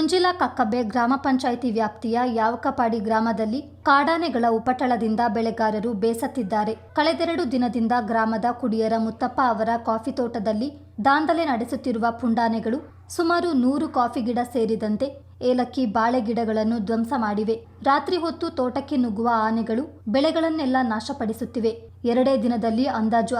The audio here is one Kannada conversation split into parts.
ಕುಂಜಿಲ ಕಕ್ಕಬ್ಬೆ ಗ್ರಾಮ ಪಂಚಾಯಿತಿ ವ್ಯಾಪ್ತಿಯ ಯಾವಕಪಾಡಿ ಗ್ರಾಮದಲ್ಲಿ ಕಾಡಾನೆಗಳ ಉಪಟಳದಿಂದ ಬೆಳೆಗಾರರು ಬೇಸತ್ತಿದ್ದಾರೆ. ಕಳೆದೆರಡು ದಿನದಿಂದ ಗ್ರಾಮದ ಕುಡಿಯರ ಮುತ್ತಪ್ಪ ಅವರ ಕಾಫಿ ತೋಟದಲ್ಲಿ ದಾಂಧಲೆ ನಡೆಸುತ್ತಿರುವ ಪುಂಡಾನೆಗಳು ಸುಮಾರು 100 ಕಾಫಿ ಗಿಡ ಸೇರಿದಂತೆ ಏಲಕ್ಕಿ, ಬಾಳೆ ಗಿಡಗಳನ್ನು ಧ್ವಂಸ ಮಾಡಿವೆ. ರಾತ್ರಿ ಹೊತ್ತು ತೋಟಕ್ಕೆ ನುಗ್ಗುವ ಆನೆಗಳು ಬೆಳೆಗಳನ್ನೆಲ್ಲ ನಾಶಪಡಿಸುತ್ತಿವೆ. ಎರಡೇ ದಿನದಲ್ಲಿ ಅಂದಾಜು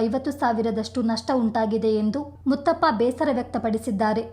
50,000ದಷ್ಟು ನಷ್ಟ ಉಂಟಾಗಿದೆ ಎಂದು ಮುತ್ತಪ್ಪ ಬೇಸರ ವ್ಯಕ್ತಪಡಿಸಿದ್ದಾರೆ.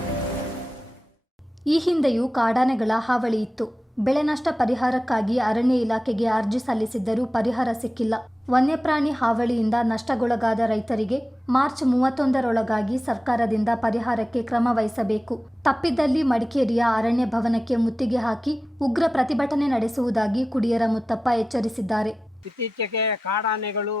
ಈ ಹಿಂದೆಯೂ ಕಾಡಾನೆಗಳ ಹಾವಳಿ ಇತ್ತು. ಬೆಳೆ ನಷ್ಟ ಪರಿಹಾರಕ್ಕಾಗಿ ಅರಣ್ಯ ಇಲಾಖೆಗೆ ಅರ್ಜಿ ಸಲ್ಲಿಸಿದ್ದರೂ ಪರಿಹಾರ ಸಿಕ್ಕಿಲ್ಲ. ವನ್ಯಪ್ರಾಣಿ ಹಾವಳಿಯಿಂದ ನಷ್ಟಗೊಳಗಾದ ರೈತರಿಗೆ ಮಾರ್ಚ್ 31ರೊಳಗಾಗಿ ಸರ್ಕಾರದಿಂದ ಪರಿಹಾರಕ್ಕೆ ಕ್ರಮ ವಹಿಸಬೇಕು. ತಪ್ಪಿದ್ದಲ್ಲಿ ಮಡಿಕೇರಿಯ ಅರಣ್ಯ ಭವನಕ್ಕೆ ಮುತ್ತಿಗೆ ಹಾಕಿ ಉಗ್ರ ಪ್ರತಿಭಟನೆ ನಡೆಸುವುದಾಗಿ ಕುಡಿಯರ ಮುತ್ತಪ್ಪ ಎಚ್ಚರಿಸಿದ್ದಾರೆ. ಇತ್ತೀಚೆಗೆ ಕಾಡಾನೆಗಳು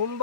ತುಂಬ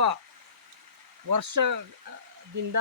ವರ್ಷದಿಂದ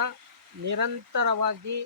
ನಿರಂತರವಾಗಿ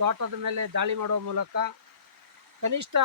ತೋಟದ ಮೇಲೆ ದಾಳಿ ಮಾಡುವ ಮೂಲಕ ಕನಿಷ್ಠ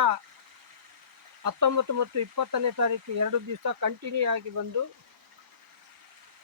19 ಮತ್ತು 20ನೇ ತಾರೀಕು 2 ದಿವಸ ಕಂಟಿನ್ಯೂ ಆಗಿ ಬಂದು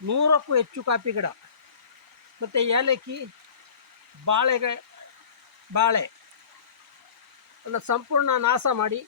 100ಕ್ಕೂ ಹೆಚ್ಚು ಕಾಫಿ ಗಿಡ ಮತ್ತು ಏಲಕ್ಕಿ, ಬಾಳೆ ಅನ್ನು ಸಂಪೂರ್ಣ ನಾಶ ಮಾಡಿ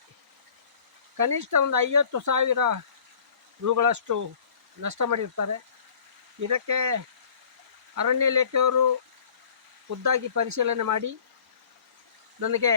ಕನಿಷ್ಠ ಒಂದು 50,000 ರೂಗಳಷ್ಟು ನಷ್ಟ ಮಾಡಿರ್ತಾರೆ. ಇದಕ್ಕೆ ಅರಣ್ಯ ಇಲಾಖೆಯವರು ಖುದ್ದಾಗಿ ಪರಿಶೀಲನೆ ಮಾಡಿ ನನಗೆ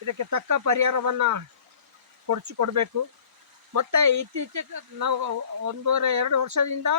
ಇದಕ್ಕೆ ತಕ್ಕ ಪರಿಹಾರವನ್ನು ಕೊಡಬೇಕು. ಮತ್ತು ಇತ್ತೀಚೆಗೆ ನಾವು 1.5-2 ವರ್ಷದಿಂದ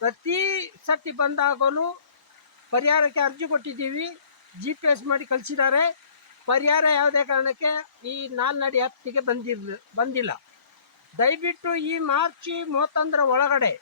ಪ್ರತಿ ಸರ್ತಿ ಬಂದಾಗಲೂ ಪರಿಹಾರಕ್ಕೆ ಅರ್ಜಿ ಕೊಟ್ಟಿದ್ದೀವಿ. GPS ಮಾಡಿ ಕಳಿಸಿದ್ದಾರೆ. ಪರಿಹಾರ ಯಾವುದೇ ಕಾರಣಕ್ಕೆ ಈ ನಾಲ್ನಡಿ ಹತ್ತಿಗೆ ಬಂದಿಲ್ಲ. ದಯವಿಟ್ಟು ಈ ಮಾರ್ಚ್ 31ರ ಒಳಗಡೆ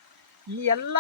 ಈ ಎಲ್ಲ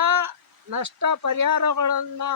ನಷ್ಟ ಪರಿಹಾರಗಳನ್ನು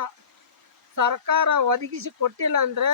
ಸರ್ಕಾರ ಒದಗಿಸಿ ಕೊಟ್ಟಿಲ್ಲ ಅಂದರೆ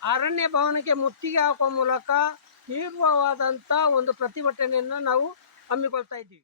ಅರಣ್ಯ ಭವನಕ್ಕೆ ಮುತ್ತಿಗೆ ಹಾಕುವ ಮೂಲಕ ತೀವ್ರವಾದಂಥ ಒಂದು ಪ್ರತಿಭಟನೆಯನ್ನು ನಾವು ಹಮ್ಮಿಕೊಳ್ತಾ ಇದ್ದೀವಿ.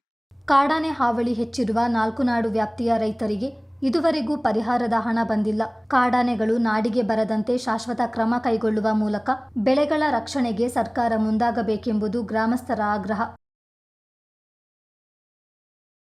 ಕಾಡಾನೆ ಹಾವಳಿ ಹೆಚ್ಚಿರುವ 4 ನಾಡು ವ್ಯಾಪ್ತಿಯ ರೈತರಿಗೆ ಇದುವರೆಗೂ ಪರಿಹಾರದ ಹಣ ಬಂದಿಲ್ಲ. ಕಾಡಾನೆಗಳು ನಾಡಿಗೆ ಬರದಂತೆ ಶಾಶ್ವತ ಕ್ರಮ ಕೈಗೊಳ್ಳುವ ಮೂಲಕ ಬೆಳೆಗಳ ರಕ್ಷಣೆಗೆ ಸರ್ಕಾರ ಮುಂದಾಗಬೇಕೆಂಬುದು ಗ್ರಾಮಸ್ಥರ ಆಗ್ರಹ.